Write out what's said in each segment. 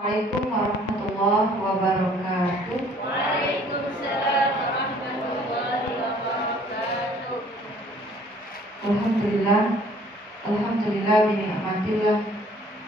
Assalamualaikum warahmatullahi wabarakatuh. Waalaikumsalam warahmatullahi wabarakatuh. Alhamdulillah bi ni'matillah.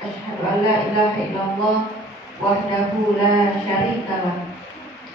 Asyhadu an la ilaha illallah wahdahu la syarikalah.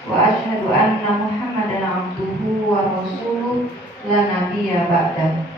Wa asyhadu anna Muhammadan abduhu wa rasuluh la nabiyya ba'dah.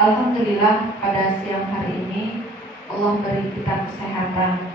Alhamdulillah pada siang hari ini Allah beri kita kesehatan.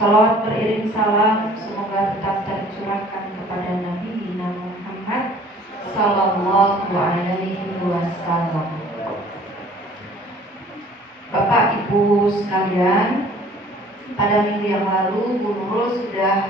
Salawat beriring salam semoga tetap tercurahkan kepada Nabi Muhammad sallallahu alaihi wasallam. Bapak Ibu sekalian, pada minggu yang lalu Bu Nurul sudah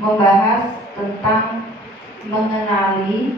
membahas tentang mengenali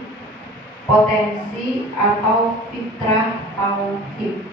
potensi atau fitrah tauhid,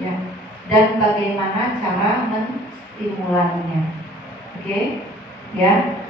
ya, dan bagaimana cara stimulannya. Oke, ya.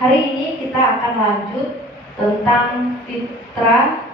Hari ini kita akan lanjut tentang fitrah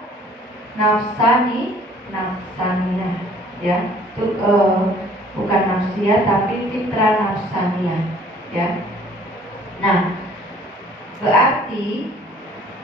nafsaniyah, ya. Itu bukan nafsiyah tapi fitrah nafsaniyah, ya. Nah, berarti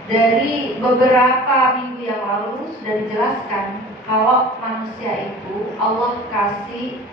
dari beberapa minggu yang lalu sudah dijelaskan kalau manusia itu Allah kasih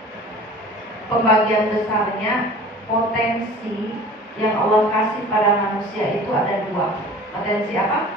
pembagian besarnya potensi yang Allah kasih pada manusia itu ada dua. Potensi apa?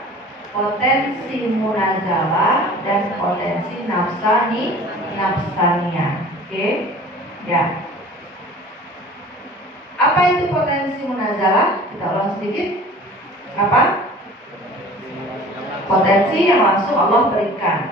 Potensi munazalah dan potensi nafsaniyah. Oke? Ya. Apa itu potensi munazalah? Kita ulang sedikit. Apa? Potensi yang langsung Allah berikan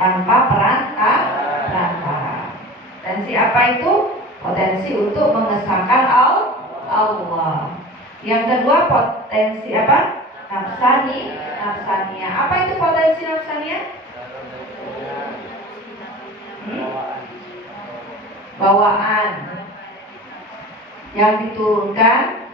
tanpa perantara. Potensi apa itu? Potensi untuk mengesahkan Allah. Yang kedua potensi apa? Nafsaniyah. Apa itu potensi nafsaniyah? Bawaan yang diturunkan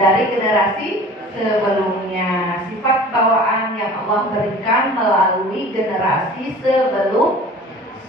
dari generasi sebelumnya. Sifat bawaan yang Allah berikan melalui generasi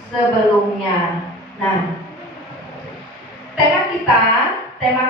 sebelumnya. Nah, tema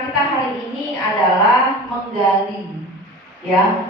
kita hari ini adalah menggali, ya,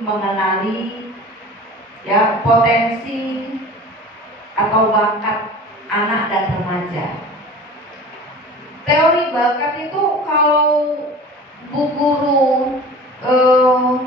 mengenali, ya, potensi atau bakat anak dan remaja. Teori bakat itu kalau Bu Guru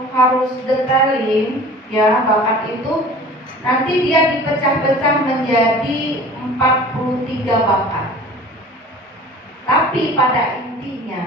harus detailin, ya, bakat itu nanti dia dipecah-pecah menjadi 43 bakat. Tapi pada intinya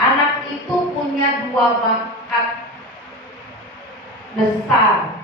anak itu punya dua bakat besar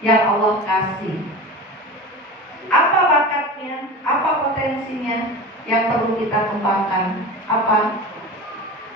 yang Allah kasih. Apa bakatnya? Apa potensinya yang perlu kita kembangkan? Apa?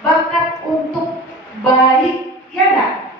Bakat untuk baik, ya enggak?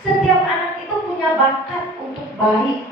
Setiap anak itu punya bakat untuk baik.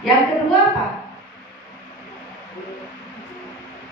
Yang kedua apa?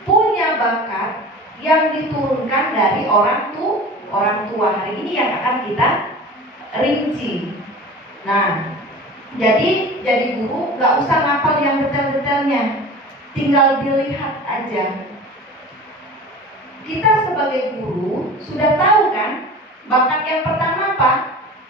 Punya bakat yang diturunkan dari orang tua. Hari ini yang akan kita rinci. Nah, jadi guru nggak usah ngapal yang detail-detailnya, tinggal dilihat aja. Kita sebagai guru sudah tahu kan bakat yang pertama apa?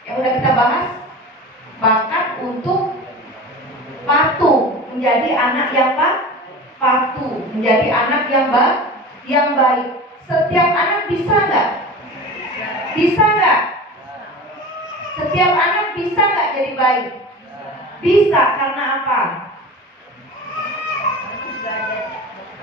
Yang udah kita bahas, bakat untuk patuh, menjadi anak yang patuh, menjadi anak yang baik. Setiap anak bisa nggak? Bisa nggak? Setiap anak bisa nggak jadi baik? Bisa, karena apa?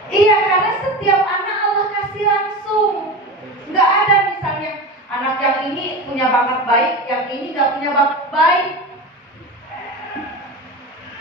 Iya, karena setiap anak Allah kasih langsung. Nggak ada misalnya anak yang ini punya bakat baik, yang ini nggak punya bakat baik.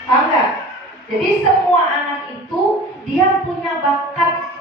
Paham nggak? Jadi semua anak itu dia punya bakat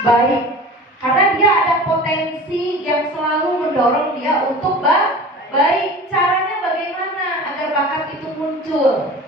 baik, karena dia ada potensi yang selalu mendorong dia untuk baik. Caranya bagaimana agar bakat itu muncul?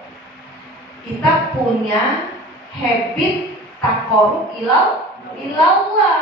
Kita punya habit taqarrub ilallah.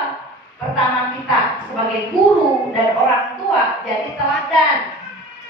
Pertama, kita sebagai guru dan orang tua jadi teladan.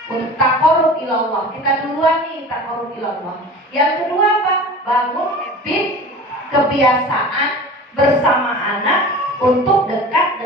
Untuk taqarrub ilallah. Kita duluan nih taqarrub ilallah. Yang kedua apa? Bangun habit, kebiasaan bersama anak untuk dekat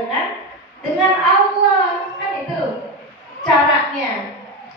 dengan Allah. Kan itu caranya.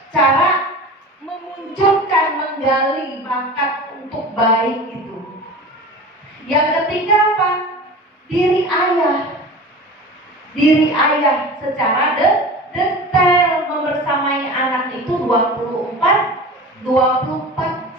Cara memunculkan, menggali bakat untuk baik itu. Yang ketiga apa? Diri ayah secara detail membersamai anak itu 24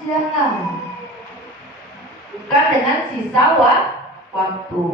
jam. Bukan dengan sisa waktu.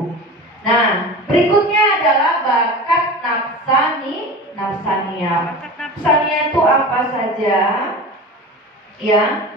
Nah, berikutnya adalah bakat nafsaniyah. Bakat nafsaniyah itu apa saja? Ya,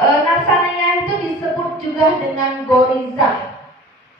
nafsaniyah itu disebut juga dengan gorizah.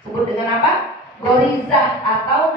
Sebut dengan apa? Gorizah atau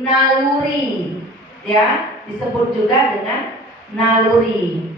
naluri. Ya, disebut juga dengan naluri.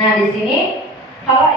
Nah, di sini kalau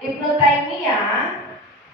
Ibnu Taimiyah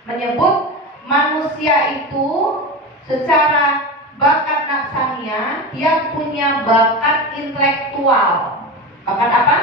menyebut manusia itu secara bakat nafsaniyah dia punya bakat intelektual. Bakat apa?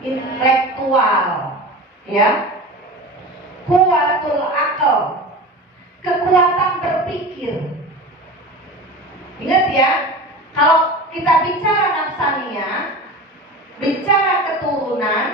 Intelektual. Ya. Kuwatul akal. Kekuatan berpikir. Ingat ya, kalau kita bicara nafsaniyah, bicara keturunan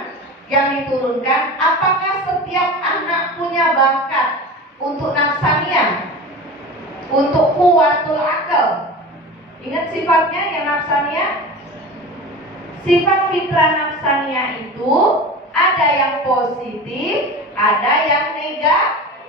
yang diturunkan, apakah setiap anak punya bakat untuk nafsaniyah? Untuk kuwatul akal. Ingat sifatnya yang nafsaniyah? Sifat fitrah nafsaniyah itu ada yang positif, ada yang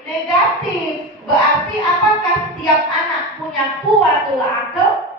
negatif. Berarti apakah tiap anak punya kuwatul akal?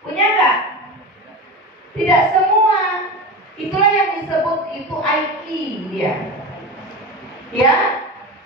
Punya enggak? Tidak semua. Itulah yang disebut itu IQ dia. Ya.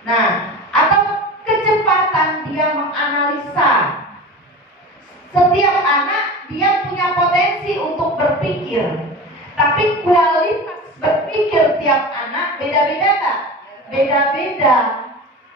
Nah, atau kecepatan dia menganalisa. Setiap anak dia punya potensi untuk berpikir. Tapi kualitas berpikir tiap anak beda-beda enggak? Beda-beda.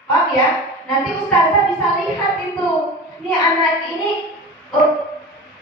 Paham ya? Nanti ustazah bisa lihat itu. Ini anak ini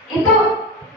itu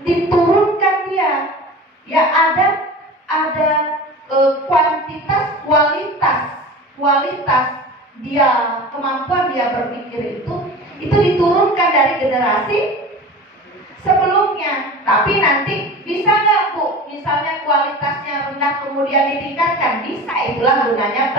diturunkan dia. Ya ada kuantitas, kualitas dia, kemampuan dia berpikir itu diturunkan dari generasi sebelumnya. Tapi nanti bisa nggak Bu? Misalnya kualitasnya rendah kemudian ditingkatkan, bisa. Itulah gunanya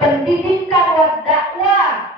pendidikan wa dakwah.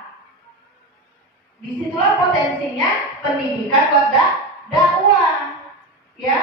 Disitulah potensinya pendidikan wa dakwah. Ya.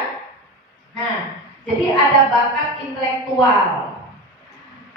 Nah, jadi ada bakat intelektual,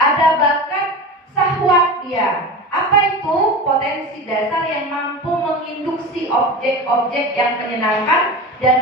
ada bakat syahwat dia. Apa itu? Potensi dasar yang mampu menginduksi objek-objek yang menyenangkan dan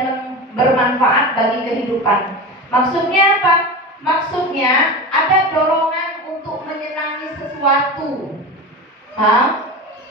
bermanfaat bagi kehidupan. Maksudnya apa? Maksudnya ada dorongan untuk menyenangi sesuatu.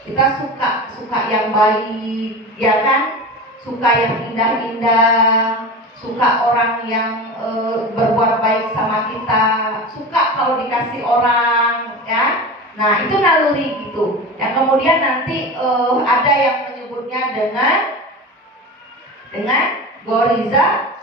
Kita suka yang baik, ya kan? Suka yang indah-indah, suka orang yang berbuat baik sama kita, suka kalau dikasih orang, ya. Nah, itu naluri gitu. Yang kemudian nanti ada yang menyebutnya dengan goriza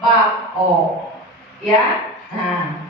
ba'o, ya. Nah,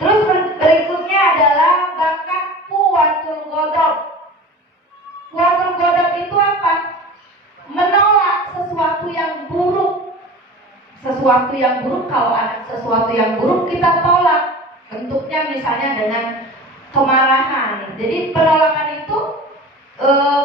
terus berikutnya adalah bakat kuwatul ghadab. Kuwatul ghadab itu apa? Menolak sesuatu yang buruk. Sesuatu yang buruk, kalau ada sesuatu yang buruk kita tolak. Bentuknya misalnya dengan kemarahan. Jadi penolakan itu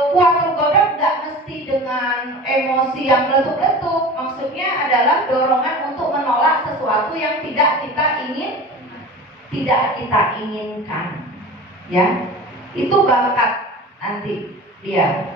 kuwatul ghadab gak mesti dengan emosi yang meletup-letup. Maksudnya adalah dorongan untuk menolak sesuatu yang tidak kita inginkan. Ya, itu bakat nanti dia.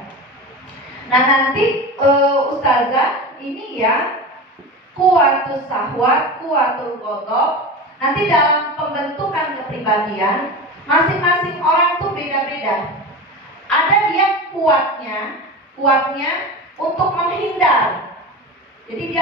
Nah, nanti ustazah ini ya kuwatus sahwat, kuwatul ghadab. Nanti dalam pembentukan kepribadian masing-masing orang tuh beda-beda. Ada dia kuatnya untuk menghindar. Jadi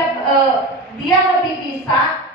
dia lebih bisa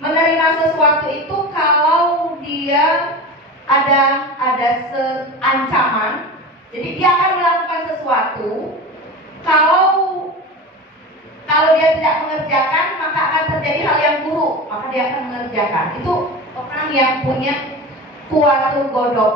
menerima sesuatu itu kalau dia ada ancaman. Jadi dia akan melakukan sesuatu kalau Kalau dia tidak mengerjakan, maka akan terjadi hal yang buruk, maka dia akan mengerjakan. Itu orang yang punya kuatul godok.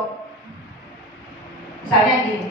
Misalnya gini,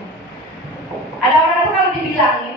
ada orang itu kalau bilangin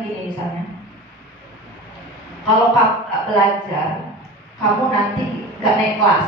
gini misalnya, kalau kamu gak belajar, kamu nanti gak naik kelas.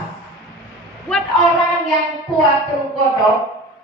Buat orang yang kuatul godok,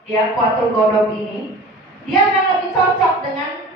ya kuatul godok ini, dia akan lebih cocok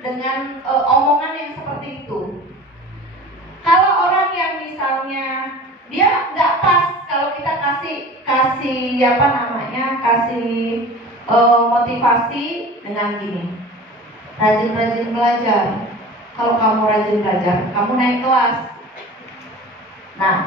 dengan omongan yang seperti itu. Kalau orang yang misalnya dia nggak pas, kalau kita kasih motivasi dengan gini, rajin belajar. Kalau kamu rajin belajar, kamu naik kelas. Nah,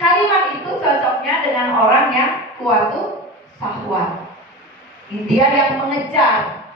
kalimat itu cocoknya dengan orang yang kuatu sahwat. Dia yang mengejar,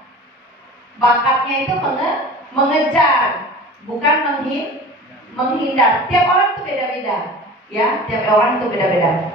bakatnya itu mengejar, bukan menghindar. Tiap orang itu beda-beda, ya. Tiap orang itu beda-beda.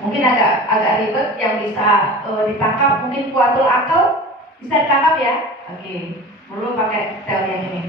Mungkin agak ribet, yang bisa ditangkap mungkin kuatul akal bisa ditangkap ya. Oke, dulu pakai teori yang ini.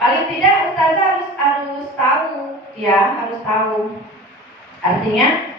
Paling tidak ustazah harus tahu, ya, harus tahu. Artinya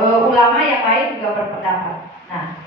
ulama yang lain juga berpendapat. Nah,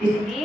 di sini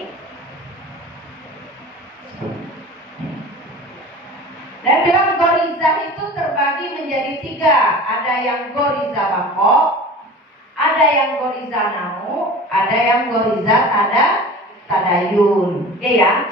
dan bilang gorizah itu terbagi menjadi 3. Ada yang gorizah bako, ada yang gorizah namu, ada yang gorizah tadayun. Oke ya.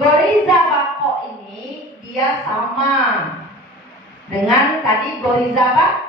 Gorizah bako ini dia sama dengan tadi gorizah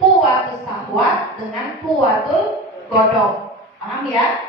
kuatul sahwat dengan kuatul godok. Paham ya?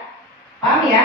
Paham ya?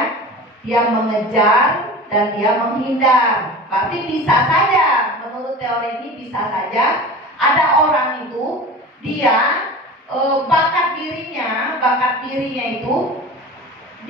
Dia mengejar dan dia menghindar. Berarti bisa saja, menurut teori ini bisa saja ada orang itu dia bakat dirinya itu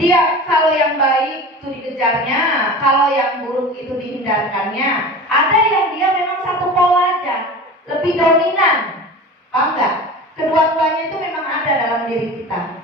dia kalau yang baik itu dikejarnya, kalau yang buruk itu dihindarkannya. Ada yang dia memang satu pola aja, lebih dominan. Paham nggak? Kedua-duanya itu memang ada dalam diri kita.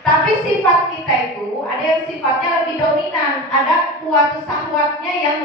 Tapi sifat kita itu ada yang sifatnya lebih dominan, ada kuatus sahwatnya yang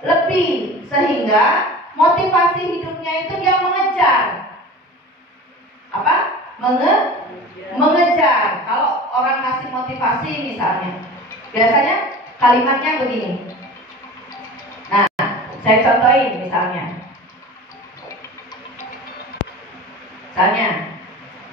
lebih, sehingga motivasi hidupnya itu dia mengejar. Apa? Mengejar. Kalau orang kasih motivasi misalnya, biasanya kalimatnya begini. Nah, saya contohin misalnya.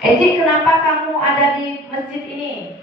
Eji, kenapa kamu ada di masjid ini?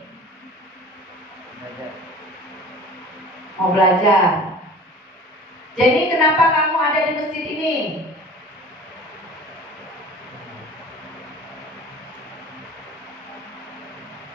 Mau belajar. Jadi kenapa kamu ada di masjid ini?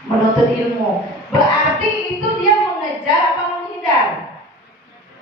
Menuntut ilmu. Berarti itu dia mengejar apa menghindar?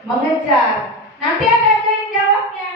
Mengejar. Nanti ada aja yang jawabnya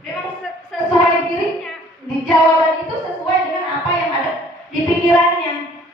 memang sesuai dirinya. Di jawaban itu sesuai dengan apa yang ada di pikirannya.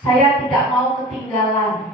Saya tidak mau ketinggalan.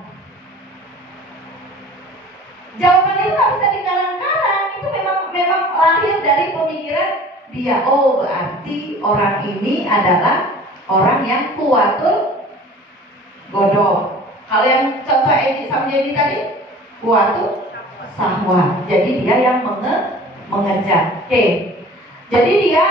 Jawaban itu nggak bisa dikalang-kalang. Itu memang lahir dari pemikiran dia. Oh, berarti orang ini adalah orang yang kuatul godok. Kalau yang contoh Edi sama Jadi tadi, kuatul sahwat. Jadi dia yang mengejar. Oke. Jadi dia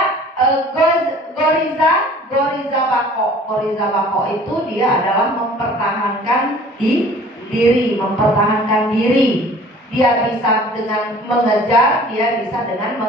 goriza bako itu dia adalah mempertahankan diri, mempertahankan diri. Dia bisa dengan mengejar, dia bisa dengan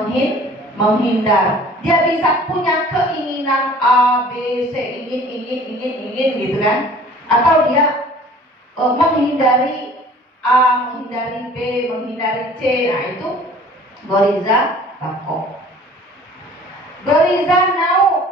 menghindar. Dia bisa punya keinginan A, B, C, ingin gitu kan? Atau dia menghindari A, menghindari B, menghindari C. Nah, itu goriza bako. Goriza nau.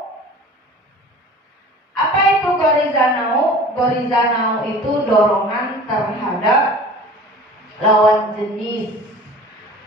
Apa itu goriza nau? Goriza nau itu dorongan terhadap lawan jenis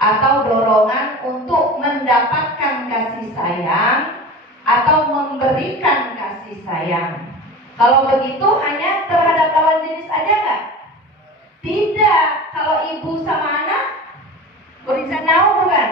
atau dorongan untuk mendapatkan kasih sayang atau memberikan kasih sayang. Kalau begitu hanya terhadap lawan jenis aja nggak? Tidak. Kalau ibu sama anak goriza nau bukan?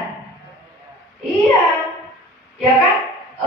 Iya. Ya kan,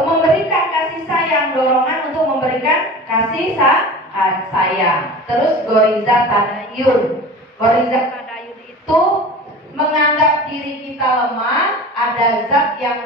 memberikan kasih sayang, dorongan untuk memberikan kasih sayang. Terus goriza tadayun. Goriza Tadayun itu menganggap diri kita lemah, ada zat yang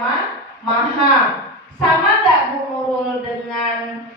maha. Sama nggak Bu Nurul dengan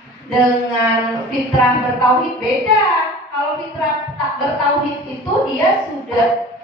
fitrah bertauhid? Beda. Kalau fitrah bertauhid itu dia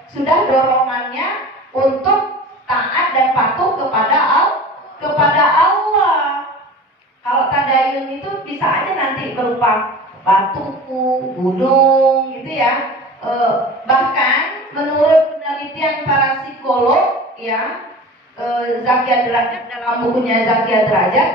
sudah dorongannya untuk taat dan patuh kepada Allah. Kalau tadayun itu bisa aja nanti berupa batu, gunung, gitu ya. Bahkan menurut penelitian para psikolog, ya, Zakia Derajat dalam bukunya Zakia Derajat,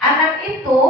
anak itu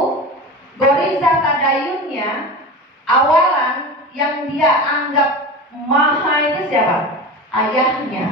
goriza tadayunnya awalan yang dia anggap maha itu siapa? Ayahnya.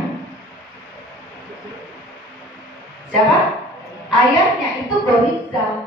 Siapa? Ayahnya itu goriza.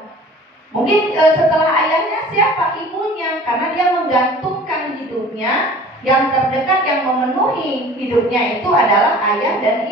Mungkin setelah ayahnya siapa? Ibunya, karena dia menggantungkan hidupnya yang terdekat, yang memenuhi hidupnya itu adalah ayah dan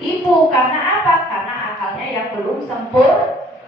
ibu. Karena apa? Karena akalnya yang belum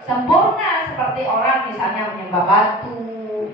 sempurna, seperti orang misalnya menyembah batu,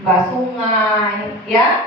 menyembah sungai, ya.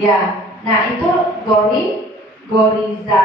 Ya. Nah, itu goriza.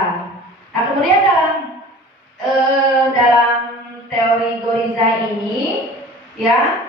Nah, kemudian dalam teori goriza ini, ya,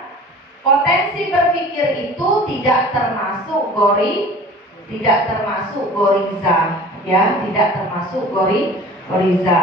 potensi berpikir itu tidak termasuk goriza, ya, tidak termasuk goriza.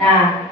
Nah,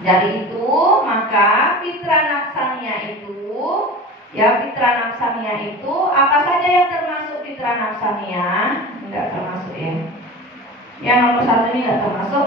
dari itu maka fitrah nafsaniyah itu, ya, fitrah nafsaniyah itu apa saja yang termasuk fitrah nafsaniyah? Enggak termasuk, ya. Yang nomor 1 ini enggak termasuk.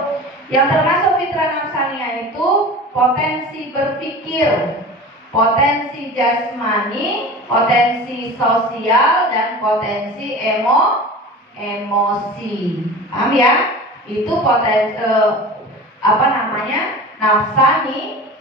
Yang termasuk fitrah nafsaniyah itu potensi berpikir, potensi jasmani, potensi sosial, dan potensi emosi. Paham ya? Itu potensi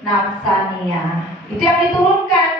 nafsaniyah. Itu yang diturunkan.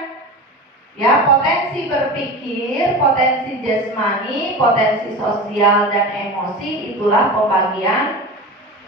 Ya, potensi berpikir, potensi jasmani, potensi sosial, dan emosi, itulah pembagian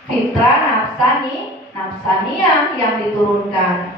fitrah nafsaniyah yang diturunkan.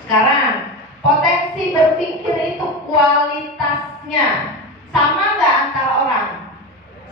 Sekarang, potensi berpikir itu kualitasnya sama nggak antara orang?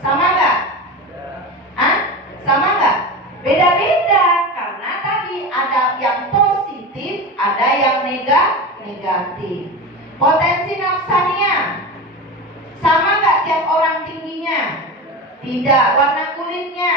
Sama nggak? Sama nggak? Beda-beda, karena tadi ada yang positif, ada yang negatif. Potensi nafsaniyah sama nggak tiap orang tingginya? Tidak. Warna kulitnya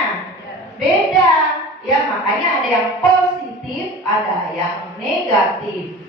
beda, ya, makanya ada yang positif, ada yang negatif.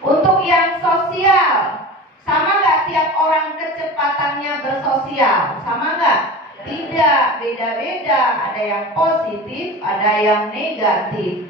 Untuk yang sosial, sama nggak tiap orang kecepatannya bersosial? Sama nggak? Tidak, beda-beda. Ada yang positif, ada yang negatif.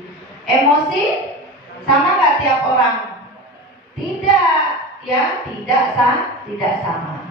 Emosi, sama nggak tiap orang? Tidak, ya, tidak sama.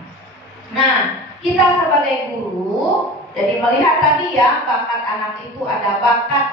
Nah, kita sebagai guru, jadi melihat tadi, ya, bakat anak itu ada bakat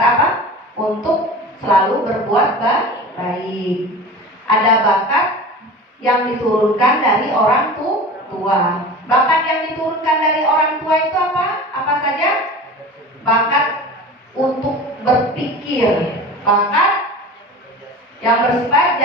apa? Untuk selalu berbuat baik. Ada bakat yang diturunkan dari orang tua. Bakat yang diturunkan dari orang tua itu apa? Apa saja? Bakat untuk berpikir, bakat yang bersifat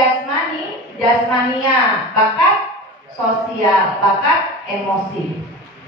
jasmania, bakat sosial, bakat emosi.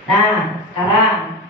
Nah, sekarang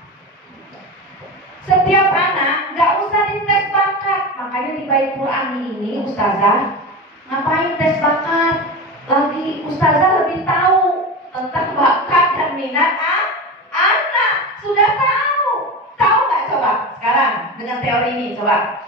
setiap anak nggak usah dites bakat. Makanya di Baik Quran ini, Ustazah, ngapain tes bakat? Lagi Ustazah lebih tahu tentang bakat dan minat anak. Sudah tahu nggak? Coba sekarang dengan teori ini, coba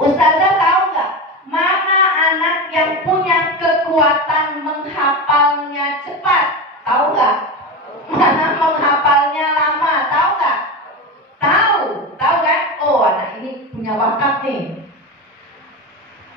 Ustazah tahu nggak mana anak yang punya kekuatan menghafalnya cepat? Tahu nggak? Mana menghafalnya lama? Tahu nggak? Tahu kan? Oh, anak ini punya bakat nih.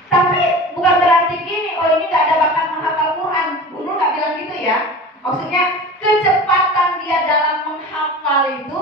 Tapi bukan berarti gini, oh ini nggak ada bakat menghafal Quran. Guru nggak bilang gitu, ya. Maksudnya kecepatan dia dalam menghafal itu,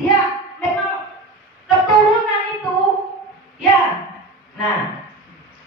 dia memang keturunan itu, ya. Nah,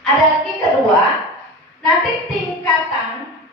ada lagi kedua, nanti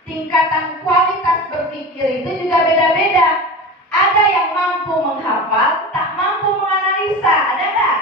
tingkatan kualitas berpikir itu juga beda-beda. Ada yang mampu menghafal, tak mampu menganalisa. Ada nggak?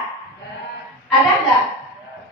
Ada nggak?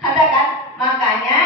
Ada kan? Makanya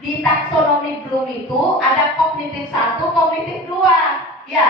di taksonomi Bloom itu ada kognitif 1, kognitif 2. Ya,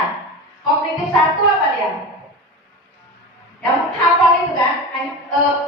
kognitif 1 apa dia? Yang menghafal itu kan,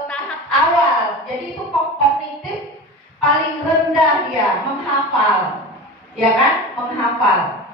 tahap awal. Jadi itu kognitif paling rendah dia, menghafal. Ya kan, menghafal.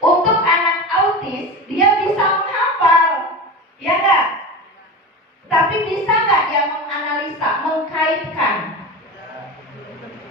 Untuk anak autis, dia bisa menghafal. Ya enggak? Tapi bisa nggak dia menganalisa, mengkaitkan?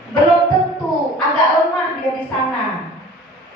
Belum tentu, agak lemah dia di sana.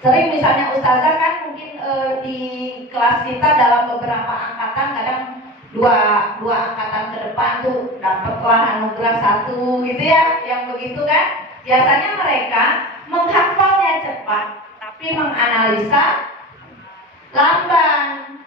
Sering misalnya ustazah kan mungkin di kelas kita dalam beberapa angkatan kadang dua angkatan ke depan tuh dapatlah anugerah 1 gitu ya, yang begitu kan. Biasanya mereka menghafalnya cepat, tapi menganalisa lamban.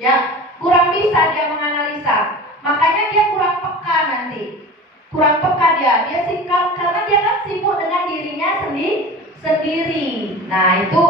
Ya, kurang bisa dia menganalisa. Makanya dia kurang peka nanti. Kurang peka dia sikap karena dia kan sibuk dengan dirinya sendiri. Nah, itu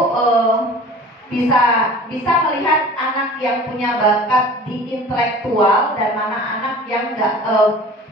bisa melihat anak yang punya bakat di intelektual dan mana anak yang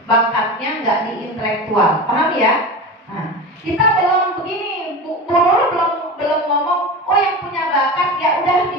bakatnya nggak di intelektual. Paham ya? Nah, kita belum begini, Bu Nurul belum ngomong, oh yang punya bakat ya udah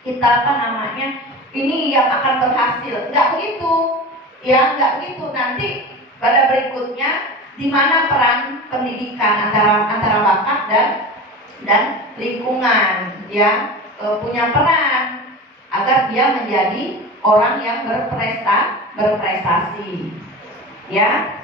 kita apa namanya, ini yang akan berhasil. Nggak begitu. Ya, nggak begitu. Nanti pada berikutnya di mana peran pendidikan antara bakat dan lingkungan, ya, punya peran agar dia menjadi orang yang berprestasi. Ya.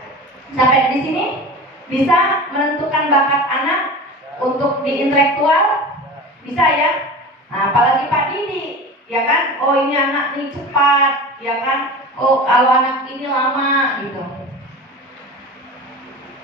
Sampai di sini bisa menentukan bakat anak untuk di intelektual, bisa ya. Nah, apalagi Pak Didi, ya kan? Oh ini anak ini cepat, ya kan? Oh kalau anak ini lama, gitu.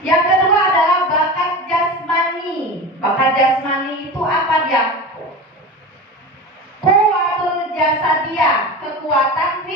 Yang kedua adalah bakat jasmani. Bakat jasmani itu apa dia? Kuwatul jasadiyah, kekuatan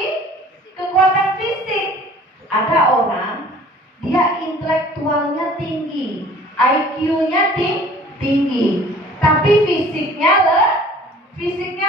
fisik. Ada orang dia intelektualnya tinggi, IQ-nya tinggi, tapi fisiknya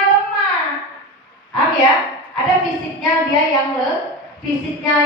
lemah. Paham ya? Ada fisiknya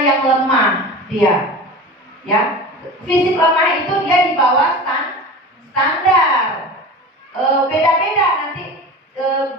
yang lemah dia. Ya. Fisik lemah itu dia di bawah standar. Beda-beda nanti.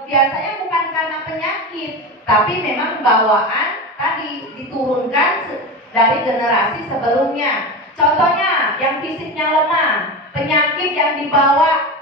Biasanya bukan karena penyakit, tapi memang bawaan tadi diturunkan dari generasi sebelumnya. Contohnya yang fisiknya lemah, penyakit yang dibawa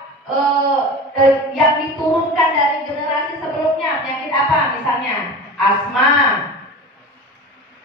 yang diturunkan dari generasi sebelumnya. Penyakit apa misalnya? Asma,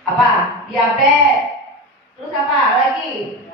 apa? Diabetes. Terus apa lagi?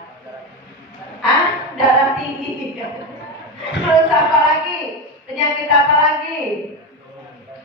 Darah tinggi. Terus apa lagi? Penyakit apa lagi?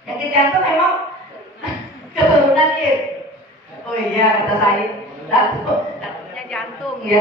Penyakit jantung memang keturunan ya. Oh iya, kata saya jantungnya jantung ya,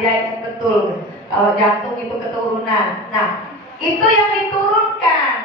dia ingat betul kalau jantung itu keturunan. Nah, itu yang diturunkan,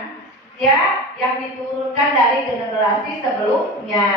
ya, yang diturunkan dari generasi sebelumnya.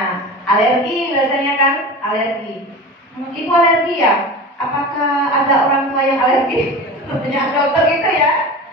Alergi biasanya kan, alergi. Ibu alergi ya? Apakah ada orang tua yang alergi? Tanya dokter gitu ya.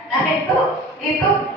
Nah,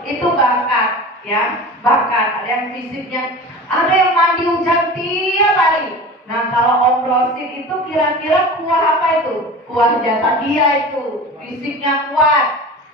itu bakat, ya, bakat. Ada yang fisiknya, ada yang mandi hujan tiap hari. Nah, kalau Om Rosid itu kira-kira kuah apa itu? Kuah jasadiyah itu, fisiknya kuat,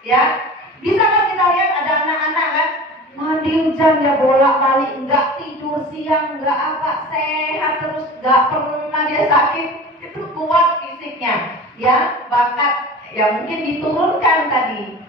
ya. Bisa kan kita lihat ada anak-anak kan, mandi hujan ya bolak-balik, nggak tidur siang, nggak apa, sehat terus, nggak pernah dia sakit. Itu kuat fisiknya, ya, bakat yang mungkin diturunkan tadi.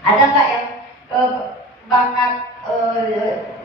Ada nggak yang bakat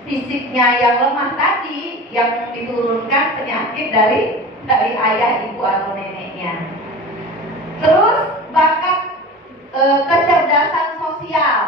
fisiknya yang lemah tadi, yang diturunkan penyakit dari ayah, ibu atau neneknya. Terus bakat kecerdasan sosial.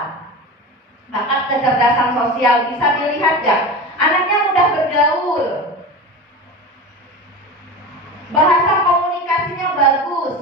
Bakat kecerdasan sosial bisa dilihat nggak? Anaknya mudah bergaul, bahasa komunikasinya bagus.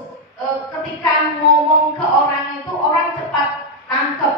Ketika ngomong ke orang itu orang cepat nangkep,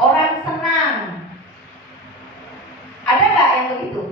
orang senang. Ada nggak yang begitu?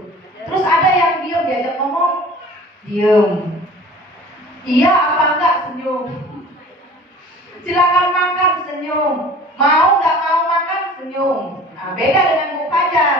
Terus ada yang diam, diajak ngomong diam. Iya apa enggak senyum. Silakan makan senyum. Mau nggak mau makan senyum. Nah, beda dengan Bu Fajar.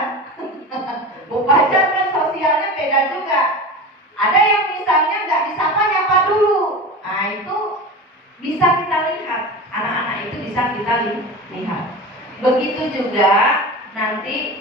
Bu Fajar kan sosialnya beda juga. Ada yang misalnya nggak disapa nyapa dulu. Nah itu bisa kita lihat, anak-anak itu bisa kita lihat. Begitu juga nanti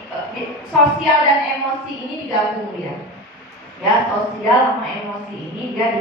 sosial dan emosi ini digabung ya. Ya, sosial sama emosi ini dia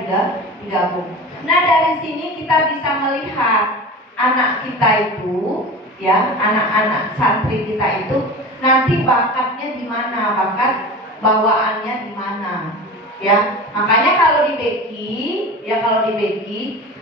digabung. Nah, dari sini kita bisa melihat anak kita itu, ya, anak-anak santri kita itu nanti bakatnya di mana, bakat bawaannya di mana. Ya, makanya kalau dibagi,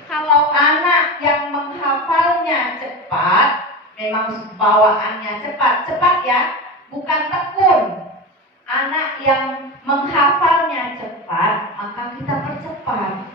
kalau anak yang menghafalnya cepat, memang bawaannya cepat ya, bukan tekun. Anak yang menghafalnya cepat, maka kita percepat.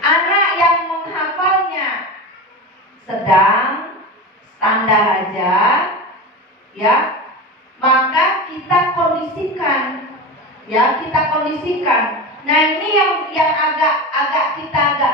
Anak yang menghafalnya sedang, standar aja, ya, maka kita kondisikan, ya, kita kondisikan. Nah, ini yang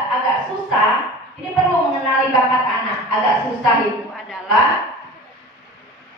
agak susah. Ini perlu mengenali bakat anak. Agak susah itu adalah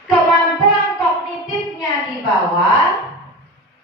kemampuan kognitifnya di bawah,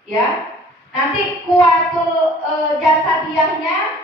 ya. Nanti kuatul jasadiahnya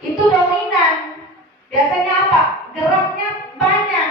itu dominan. Biasanya apa? Geraknya banyak.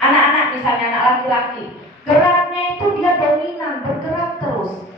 Anak-anak misalnya anak laki-laki, geraknya itu dia dominan, bergerak terus.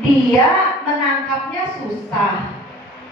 Dia menangkapnya susah,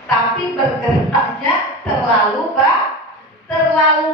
tapi bergeraknya terlalu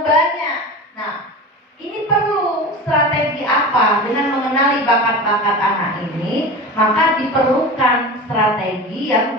banyak. Nah, ini perlu strategi apa? Dengan mengenali bakat-bakat anak ini, maka diperlukan strategi yang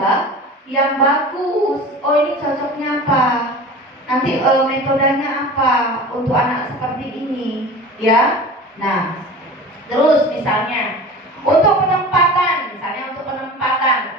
bagus. Oh, ini cocoknya apa? Nanti metodenya apa untuk anak seperti ini, ya? Nah, terus misalnya untuk penempatan,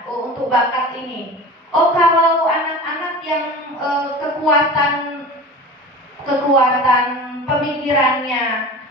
untuk bakat ini. Oh, kalau anak-anak yang kekuatan pemikirannya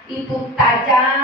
itu tajam,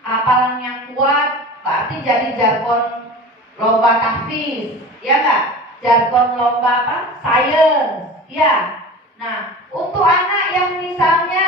hafalannya kuat, berarti jadi jargon lomba tahfiz, ya enggak? Jargon lomba apa? Sains, ya. Nah, untuk anak yang misalnya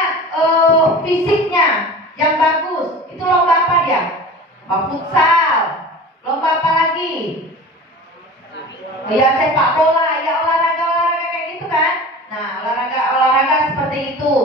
fisiknya yang bagus, itu lomba apa dia? Lomba futsal, lomba apa lagi? Ya, sepak bola, ya, olahraga kayak gitu kan? Nah, olahraga seperti itu.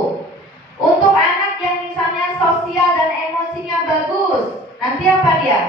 Untuk anak yang misalnya sosial dan emosinya bagus, nanti apa dia?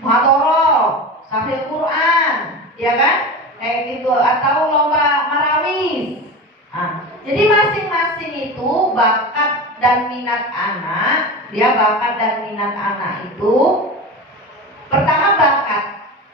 Muhadharah, hafal Quran, ya kan? Kayak gitu, atau lomba marawis. Nah, jadi masing-masing itu bakat dan minat anak, itu pertama bakat.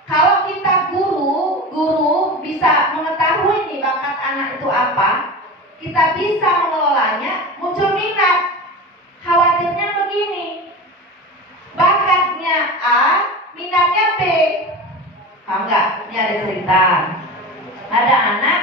Kalau kita guru bisa mengetahui nih bakat anak itu apa, kita bisa mengelolanya, muncul minat. Khawatirnya begini, bakatnya A, minatnya B. Paham nggak? Ini ada cerita. Ada anak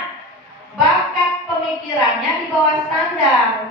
bakat pemikirannya di bawah standar,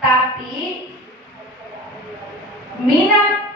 tapi minat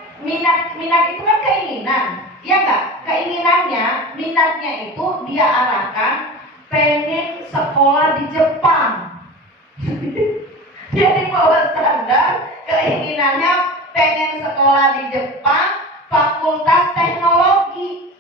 itu kan keinginan, ya nggak? Minatnya itu dia arahkan pengen sekolah di Jepang. Dia di bawah standar, keinginannya pengen sekolah di Jepang, fakultas teknologi.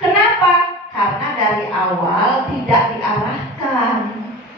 Kenapa? Karena dari awal tidak diarahkan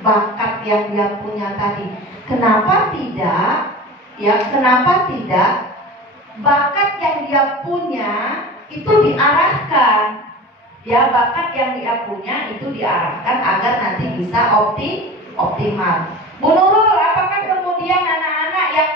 bakat yang dia punya tadi. Kenapa tidak? Bakat yang dia punya itu diarahkan. Ya, bakat yang dia punya itu diarahkan agar nanti bisa optimal. Bu Nurul, apakah kemudian anak-anak yang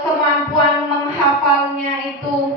kemampuan menghafalnya itu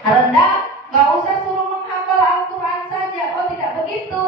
rendah, nggak usah suruh menghafal Al-Quran saja? Oh, tidak begitu.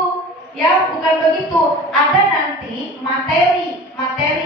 Ya, bukan begitu. Ada nanti materi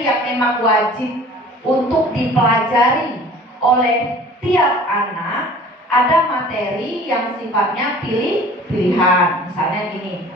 yang memang wajib untuk dipelajari oleh tiap anak. Ada materi yang sifatnya pilihan. Misalnya gini,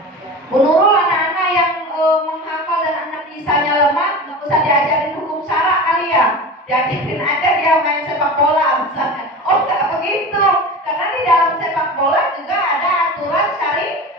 Bu Nurul, anak-anak yang menghafal dan anak misalnya lemah, nggak usah diajarin hukum syara kali ya, diajarin aja dia main sepak bola misalnya. Oh, nggak begitu, karena di dalam sepak bola juga ada aturan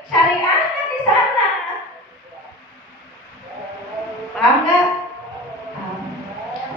syariahnya di sana. Paham nggak?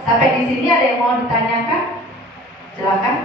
Sampai di sini ada yang mau ditanyakan? Silakan.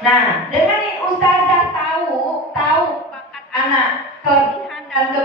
Nah, dengan ustazah tahu bakat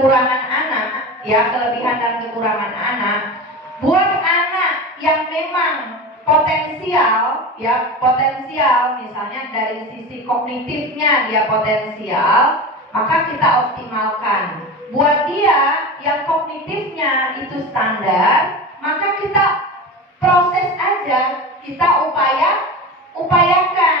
kekurangan anak, ya, kelebihan dan kekurangan anak. Buat anak yang memang potensial, ya, potensial, misalnya dari sisi kognitifnya dia potensial, maka kita optimalkan. Buat dia yang kognitifnya itu standar, maka kita proses aja, kita upayakan,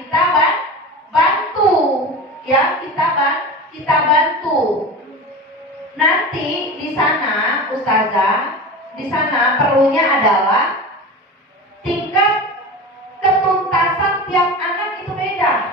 kita bantu, ya, kita bantu. Nanti di sana, Ustazah, di sana perlunya adalah tingkat ketuntasan tiap anak itu beda.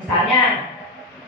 Misalnya,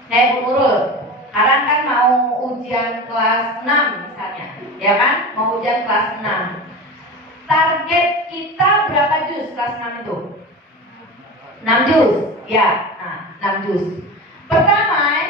Bu Nurul, sekarang kan mau ujian kelas 6 misalnya, ya kan? Mau ujian kelas 6. Target kita berapa juz kelas 6 itu? 6 juz, ya. Nah, 6 juz. Pertama,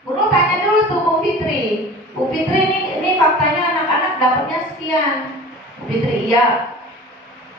Bu Nurul tanya dulu tuh Bu Fitri. Bu Fitri, ini faktanya anak-anak dapatnya sekian. Bu Fitri, iya.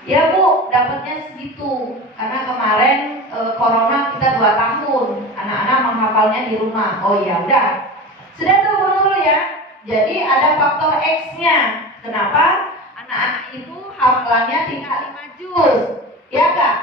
Ya Bu, dapatnya segitu. Karena kemarin corona kita 2 tahun, anak-anak menghafalnya di rumah. Oh ya udah, sudah tuh Bu Nurul ya. Jadi ada faktor X-nya. Kenapa anak-anak itu hafalannya tinggal 5 juz? Ya enggak?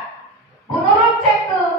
Bu Nurul cek tuh,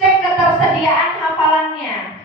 cek ketersediaan hafalannya.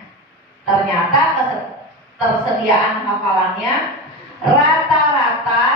Ternyata ketersediaan hafalannya rata-rata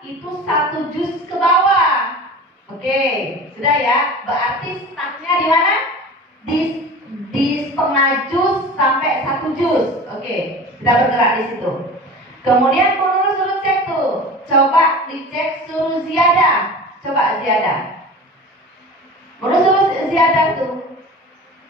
itu 1 juz ke bawah. Oke, sudah ya. Berarti startnya di mana? Di setengah juz sampai 1 juz. Oke, kita bergerak di situ. Kemudian Bu Nurul suruh cek tuh. Coba dicek, suruh ziyadah. Coba ziyadah. Bu Nurul suruh ziyadah tuh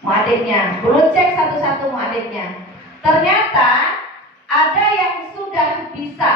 muadiknya. Bu Nurul cek satu-satu muadiknya. Ternyata ada yang sudah bisa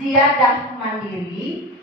ziyadah mandiri,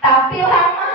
tapi lama.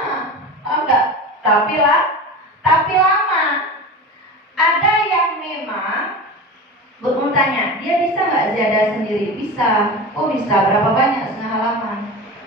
Oh enggak, tapi lama. Ada yang memang bertanya, dia bisa nggak ziyadah sendiri? Bisa. Oh bisa, berapa banyak? Setengah halaman.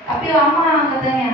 Tapi lama katanya.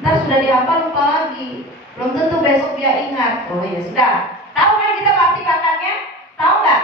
Ntar sudah dihafal lupa lagi. Belum tentu besok dia ingat. Oh ya sudah. Tahu kan kita pasti bakatnya? Tahu nggak?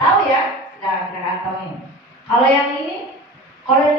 Tahu ya? Sudah kita kantongin. Kalau yang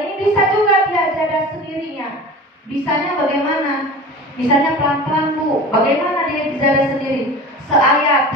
ini bisa juga dia ziyadah sendirinya. Bisanya bagaimana? Bisanya pelan-pelan Bu. Bagaimana dia ziyadah sendiri? Seayat.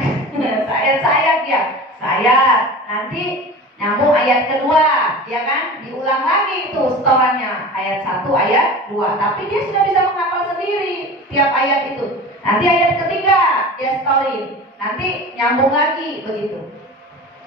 Sayat ya. Sayat. Nanti nyambung ayat kedua, ya kan? Diulang lagi itu setorannya. Ayat 1, ayat 2. Tapi dia sudah bisa menghafal sendiri tiap ayat itu. Nanti ayat ketiga dia setorin. Nanti nyambung lagi begitu.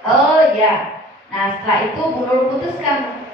Oh ya. Nah setelah itu Bu Nurul putuskan,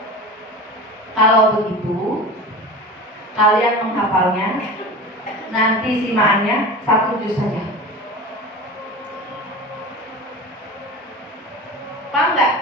kalau begitu kalian menghafalnya, nanti simaannya 1 juz saja. Paham nggak?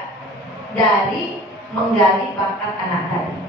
Dari menggali bakat anak tadi.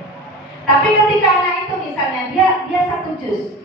Tapi ketika anak itu misalnya dia 1 juz,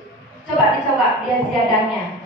coba dicoba dia ziyadahnya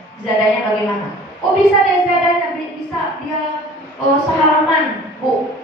bagaimana? Oh bisa dia ziyadahnya, bisa dia sehalaman Bu.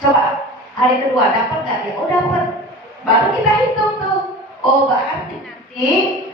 Coba hari kedua dapat nggak ya? Oh dapat. Baru kita hitung tuh. Oh berarti nanti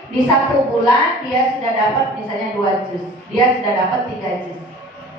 di 1 bulan dia sudah dapat misalnya 2 juz, dia sudah dapat 3 juz.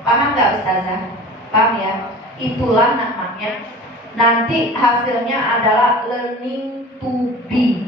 Paham nggak Ustazah? Paham ya? Itulah namanya. Nanti hasilnya adalah learning to be.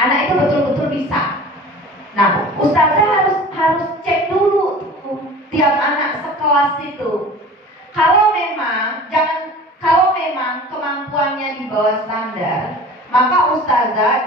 Anak itu betul-betul bisa. Nah, Ustazah harus cek dulu tuh, tiap anak sekelas itu. Kalau memang kemampuannya di bawah standar, maka Ustazah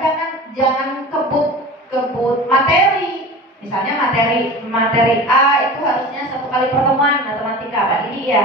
jangan kebut materi. Misalnya materi A itu harusnya 1 kali pertemuan matematika, Pak Didi ya.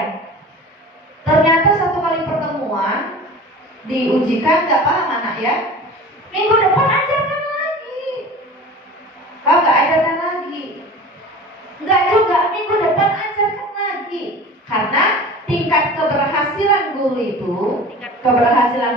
Ternyata 1 kali pertemuan diujikan nggak paham anak ya. Minggu depan ajarkan lagi. Kalau nggak ajarkan lagi, nggak juga minggu depan ajarkan lagi. Karena tingkat keberhasilan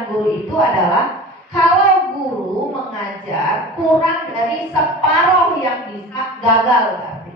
guru itu adalah kalau guru mengajar kurang dari separuh yang bisa, gagal berarti.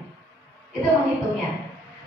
Itu menghitungnya.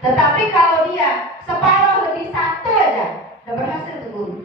Tetapi kalau dia separuh lebih 1 aja, udah berhasil tuh guru.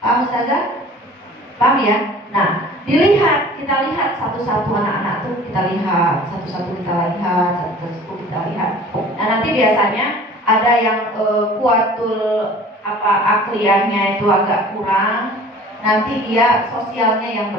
Paham Ustazah? Paham ya? Nah, kita lihat satu-satu anak-anak tuh, kita lihat satu-satu kita lihat. Nah nanti biasanya ada yang kuatul akliyahnya itu agak kurang, nanti dia sosialnya yang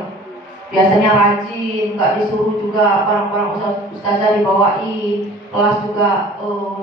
biasanya rajin, nggak disuruh juga barang-barang ustazah dibawain, kelas juga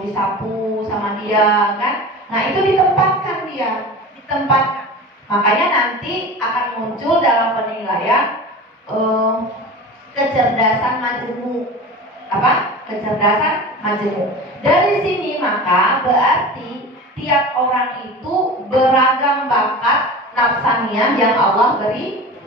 disapu sama dia kan. Nah itu ditempatkan dia, ditempatkan. Makanya nanti akan muncul dalam penilaian kecerdasan majemuk. Apa? Kecerdasan majemuk. Dari sini maka berarti tiap orang itu beragam bakat nafsaniyah yang Allah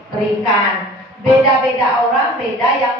berikan. Beda-beda orang, beda yang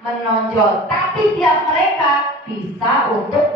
menonjol. Tapi tiap mereka bisa untuk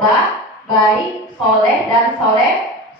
baik, soleh dan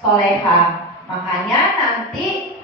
soleha. Makanya nanti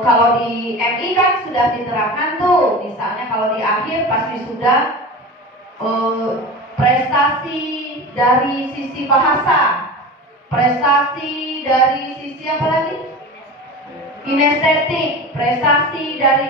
kalau di MI kan sudah diterapkan tuh. Misalnya kalau di akhir pasti sudah prestasi dari sisi bahasa, prestasi dari sisi apa lagi? Kinestetik, prestasi dari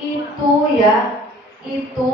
itu ya, itu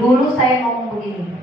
dulu saya ngomong begini,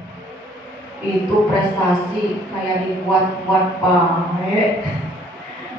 itu prestasi kayak dibuat-buat banget.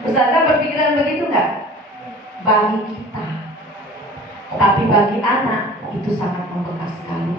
Ustazah berpikiran begitu nggak? Bagi kita, tapi bagi anak itu sangat membekas sekali.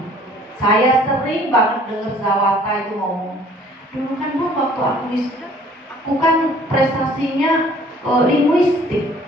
Saya sering banget dengar Zawata itu ngomong, dulu kan Bu waktu aku kan prestasinya linguistik.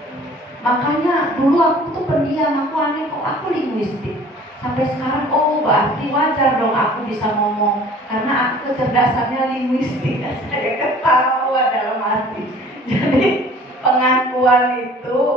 Makanya dulu aku tuh pendiam, aku aneh kok aku linguistik. Sampai sekarang berarti wajar dong aku bisa ngomong karena aku kecerdasannya linguistik. Saya ketawa dalam hati. Jadi pengakuan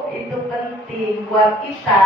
itu penting buat kita.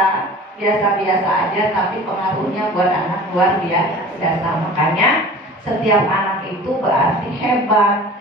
Biasa-biasa aja tapi pengaruhnya buat anak luar biasa. Makanya setiap anak itu berarti hebat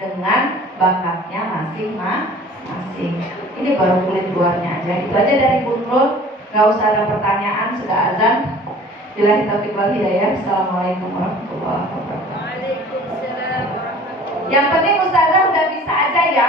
dengan bakatnya masing-masing. Ini baru kulit luarnya aja. Itu aja dari Bu Nurul. Gak usah ada pertanyaan, sudah azan. Billahi taufiq wal hidayah. Assalamualaikum warahmatullahi wabarakatuh. Waalaikumsalam warahmatullahi. Yang penting ustazah udah bisa aja ya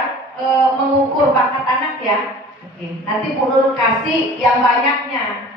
mengukur bakat anak ya. Oke. Nanti Bu Nurul kasih yang banyaknya.